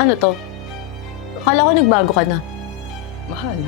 Ano to? Akala ko nagbago ka na. Mahal,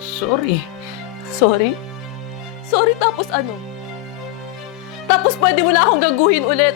sorry. Sorry? Sorry tapos ano? Tapos pwede mo na akong gaguhin ulit.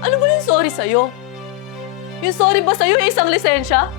Ano ba yung sorry sa'yo? Yung sorry ba sa'yo ay isang lisensya?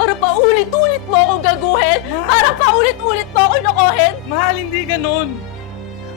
Para paulit-ulit mo akong gaguhin? Para paulit-ulit mo akong lokohin? Mahal, hindi ganun.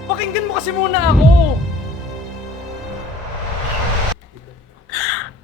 Pakinggan mo kasi muna ako.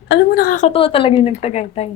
Alam mo, nakakatawa talaga yung nagtagay-tay.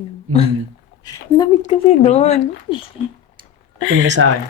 Lamig kasi doon. Tingin ka sa akin.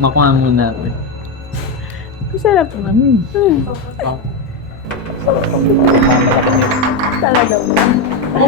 Makuha muna ako. Masarap naman. Talaga mo.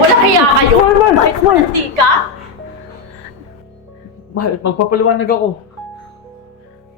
Wala kaya kayo? Bakit hindi ka? Mahal, magpapaliwanag ako.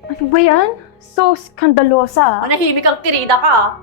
Ano ba yan? So skandalosa. Manahimik ang tirida ka.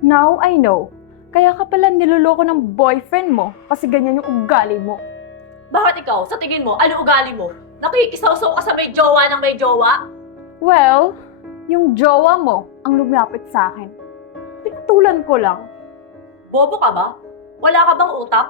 Now I know. Kaya ka pala niloloko ng boyfriend mo kasi ganyan yung ugali mo. Bakit ikaw? Sa tingin mo, ano ugali mo? Nakikisaw-saw ka sa may jowa ng may jowa? Well, yung jowa mo ang lumapit sa akin. Pinatulan ko lang. Bobo ka ba? Wala ka bang utak?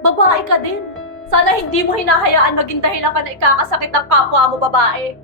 Babae ka din. Sana hindi mo hinahayaan maging dahilan ka na ikakasakit ng kapwa mo babae.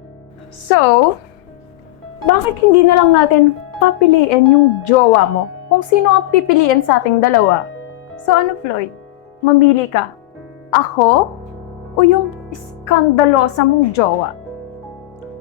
So, bakit hindi na lang natin papiliin yung jowa mo kung sino ang pipiliin sa ating dalawa? So ano, Floyd? Mamili ka. Ako o yung skandalosa mong jowa?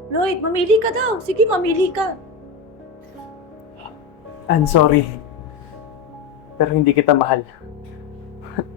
Lloyd, mamili ka daw. Sige, mamili ka. I'm sorry. Pero hindi kita mahal.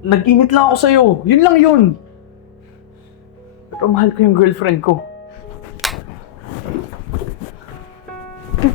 Nag-init lang ako sa'yo. Yun lang yun. Pero mahal ko yung girlfriend ko.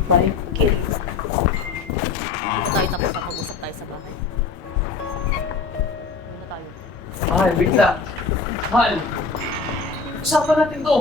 Bye. Okay. Tayo tapos na pag-usap tayo sa bahay. Muna tayo. Mahal, bigla. Mahal. Usapan natin to.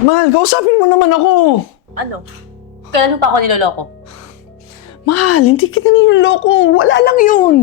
Mahal, kausapin mo naman ako. Ano? Kailan mo pa ako niloloko? Mahal, hindi kita niloloko. Wala lang yun.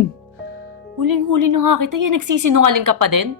Huling-huli na nga kita. Yan, nagsisinungaling ka pa din?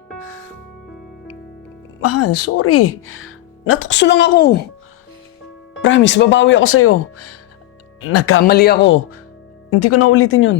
Mahal, sorry. Natukso lang ako. Promise, babawi ako sa'yo. Nagkamali ako. Hindi ko na ulitin yun.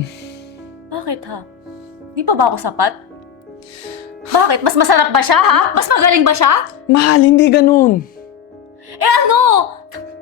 Bakit ha? Di pa ba ako sapat? Bakit? Mas masarap ba siya ha? Mas magaling ba siya? Mahal, hindi ganun. Eh ano?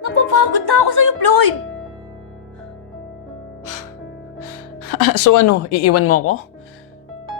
Napapagod na ako sa'yo, Floyd. So ano, iiwan mo ako?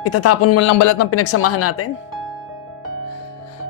Itatapon mo lang balat ng pinagsamahan natin?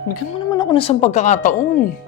Bigyan mo naman ako ng isang pagkakataon.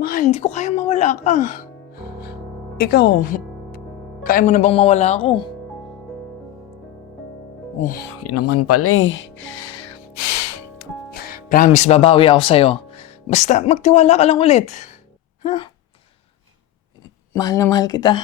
Mahal, hindi ko kaya mawala ka. Ikaw, kaya mo na bang mawala ako? Oh, yun naman pala eh. Promise, babawi ako sa'yo. Basta magtiwala ka lang ulit. Ha? Mahal na mahal kita.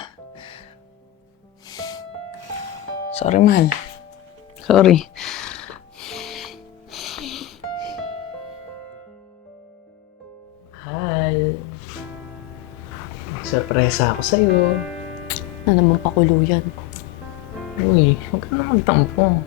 Sorry, mahal. Sorry. Mahal. Surpresa ako sa'yo. Na naman pakuluyan. Uy, huwag ka na magtampo.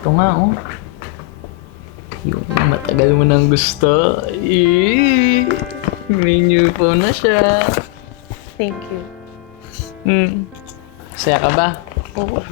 Ito nga, oh. Yung matagal mo nang gusto. May new phone na siya. Thank you. Saya ka ba? Oo.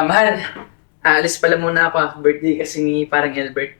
Mahal. Aalis pala muna ako. Birthday kasi ni parang Albert.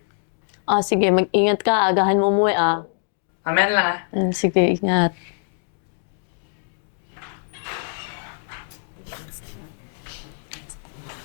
Sige, mag-ingat ka. Agahan mo umuwi, Mamaya na lang, Sige, ingat.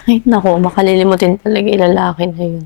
Ay, naku, makalilimutin talaga yung lalaki na yun.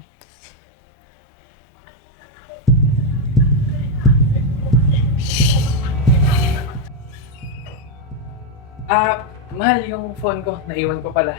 Mahal yung phone ko. Naiwan ko pala.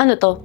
Ano to?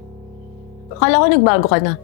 Akala ko nagbago ka na.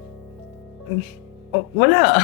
Oh, wala.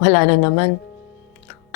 Wala na naman.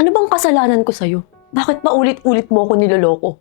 Ano bang kasalanan ko sa'yo? Bakit pa ulit-ulit mo ako niloloko?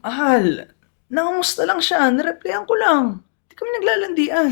Mahal, Nangamusta lang siya. Nireplyan ko lang. Hindi kami naglalandian.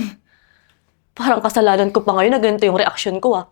Parang kasalanan ko pa ngayon na ganito yung reaksyon ko ah.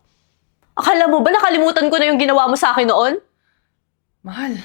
Akala mo ba nakalimutan ko na yung ginawa mo sa akin noon? Mahal,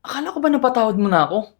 akala ko ba napatawad mo na ako?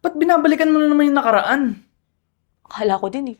Ba't binabalikan mo na naman yung nakaraan? Akala ko din eh.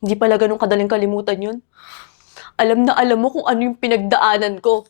Hindi pala ganun kadaling kalimutan yun. Alam na alam mo kung ano yung pinagdaanan ko.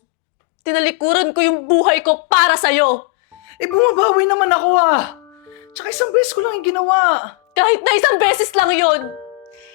Tinalikuran ko yung buhay ko para sa'yo. Eh, bumabawi naman ako ah. Tsaka isang beses ko lang yung ginawa. Kahit na isang beses lang yon.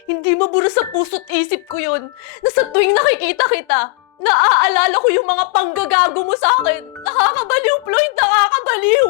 Hindi maburo sa puso't isip ko yun na sa tuwing nakikita kita, naaalala ko yung mga panggagago mo sa akin. Nakakabaliw, Floyd! Nakakabaliw!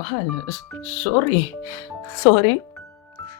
Mahal, sorry. Sorry?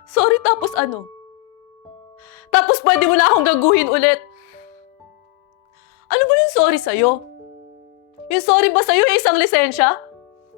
Sorry tapos ano? Tapos pwede mo na akong gaguhin ulit. Ano ba yung sorry sa'yo? Yung sorry ba sa'yo ay isang lisensya?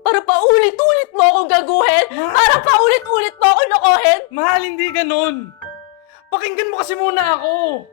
Para paulit-ulit mo akong gaguhin? Para paulit-ulit mo akong lokohin? Mahal, hindi ganun. Pakinggan mo kasi muna ako.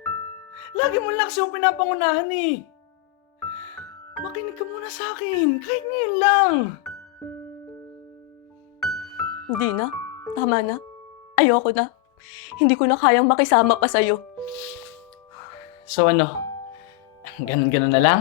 Lagi mo lang kasi yung pinapangunahan eh. Makinig ka muna sa akin, kahit ngayon lang. Hindi na. Tama na. Ayoko na. Hindi ko na kayang makisama pa sa'yo. So ano, ganun-ganun na lang?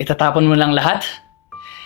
Itatapon mo lang lahat?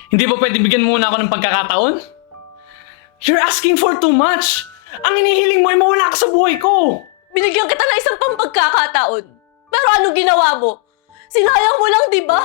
Hindi ba pwede bigyan muna ako ng pagkakataon? You're asking for too much! Ang inihiling mo ay mawala ka sa buhay ko! Binigyan kita ng isang pagkakataon. Pero ano ginawa mo? Sinayang mo lang, di ba?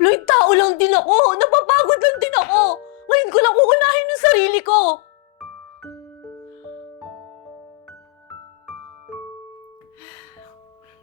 Floyd, tao lang din ako. Napapagod lang din ako. Ngayon ko lang uunahin yung sarili ko.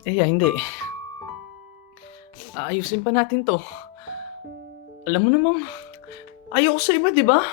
Hindi. Ayusin pa natin to. Alam mo namang, ayoko sa iba, di ba?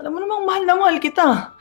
Alam mo namang mahal na mahal kita.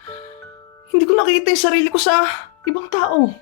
Hindi ko nakita yung sarili ko sa ibang tao.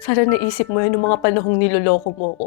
Sana naisip mo yun ng mga panahong niloloko mo ko.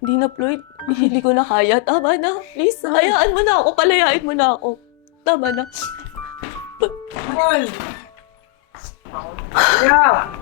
Hindi na, Floyd. Hindi ko na kaya. Tama na. Please, hayaan mo na ako. Palayain mo na ako. Tama na. Mahal! Yeah!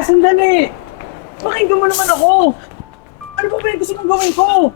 Sandali! Pakinggan mo naman ako! Ano ba yung gusto mong gawin ko?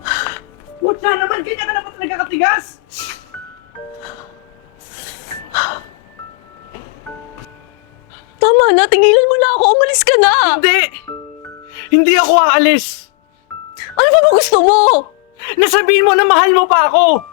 Wala naman, ganyan ka na ba talaga katigas? Tama na. Tingilan mo na ako. Umalis ka na. Hindi! Hindi ako aalis! Ano ba ba gusto mo? Nasabihin mo na mahal mo pa ako!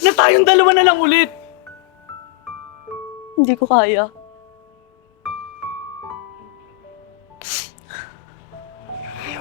Na tayong dalawa na lang ulit! Hindi ko kaya.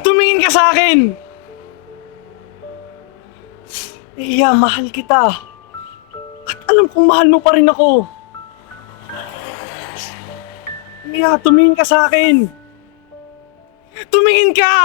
Tumingin ka sa akin! Mahal kita. At alam kong mahal mo pa rin ako. Tumingin ka sa akin! Tumingin ka!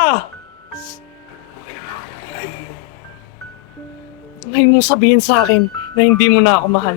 Ngayon mong sabihin sa akin na hindi mo na ako mahal.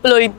Floyd,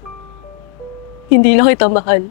hindi na kita mahal.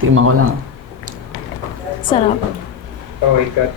Tingnan ko lang. Sarap. Oh my God.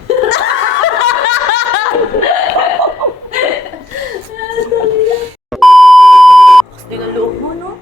Gusto ng loob mo, no?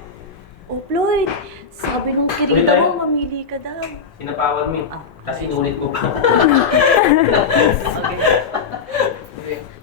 Oh, Floyd, sabi nung Tuloy kirita tayo. mo, mamili ka daw. Sinapawad mo yun. Kasi inulit ko pa.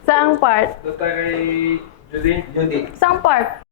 Saang part? Doon tayo kay Judy. Saang part?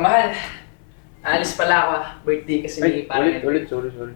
Mahal. Alis pala ako. Birthday kasi ni parang... Sorry.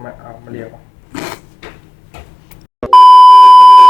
Mali ako.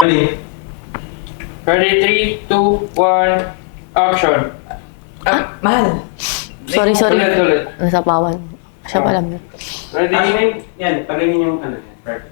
Mali. Ready, 3, 2, 1, action. Mahal. Sorry. Ulit. Nasapawan. Siya pala yun. Ready, yan. Pagayin yung ano. Perfect.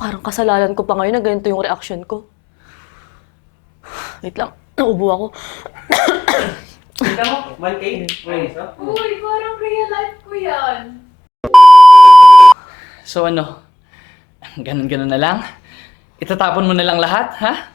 Parang kasalanan ko pa ngayon na ganito yung reaction ko. Wait lang. Naubo ako. Kita mo? 1K? Nice, no? Uy, parang real life ko yan. So ano, ganun na lang? Itatapon mo na lang lahat, ha?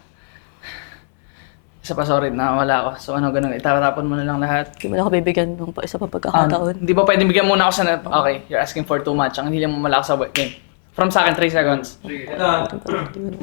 Isa pa, sorry, nawala ako. So ano, ganun, itatapon mo na lang lahat. Hindi mo na ako bibigyan ng isa pa pagkakataon. Hindi ba pwedeng bigyan muna ako sa... Okay, you're asking for too much. Ang hindi lang mo malakas sa game. From sa akin, 3 seconds. Ito,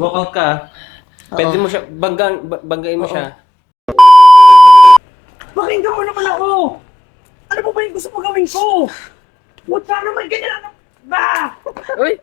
walkout ka. Pwede mo siya, banggain mo siya. Pakinggan mo naman ako! Ano pa ba yung gusto mo gawin ko? Huwag ka naman ganyan ano ba? Uy!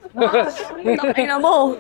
Tingnan mo.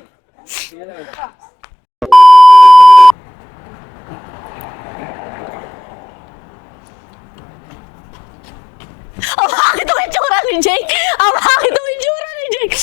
Ang bakit ang itsura ni Jake? Ang bakit ang itsura ni Jake?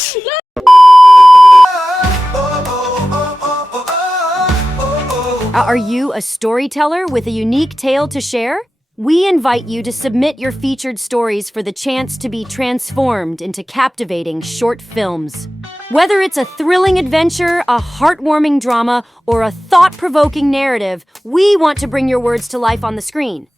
Are you a storyteller with a unique tale to share? We invite you to submit your featured stories for the chance to be transformed into captivating short films. Whether it's a thrilling adventure, a heartwarming drama, or a thought-provoking narrative, we want to bring your words to life on the screen.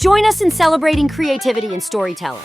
Join us in celebrating creativity and storytelling.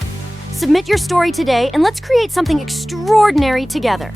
Submit your story today and let's create something extraordinary together.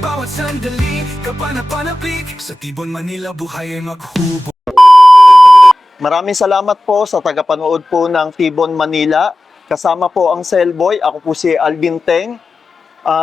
Bawat sandali, kapanapanabik sa Tibon, Manila, buhay ay maghubo. Maraming salamat po sa tagapanood po ng Tibon, Manila. Kasama po ang Cellboy. Ako po si Alvin Teng.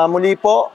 Muli po,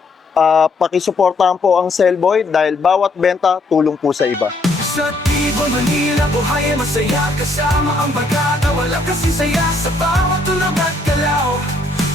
pakisuportahan po ang Cellboy dahil bawat benta tulong po sa iba. Sa Tibon, Manila, buhay ay masaya. Kasama ang bagata, wala kasing saya. Sa bawat tulog at galaw,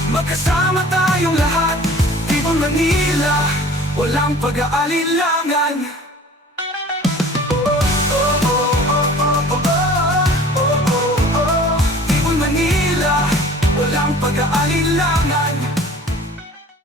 magkasama tayong lahat. Tibon, Manila, walang pag-aalilangan.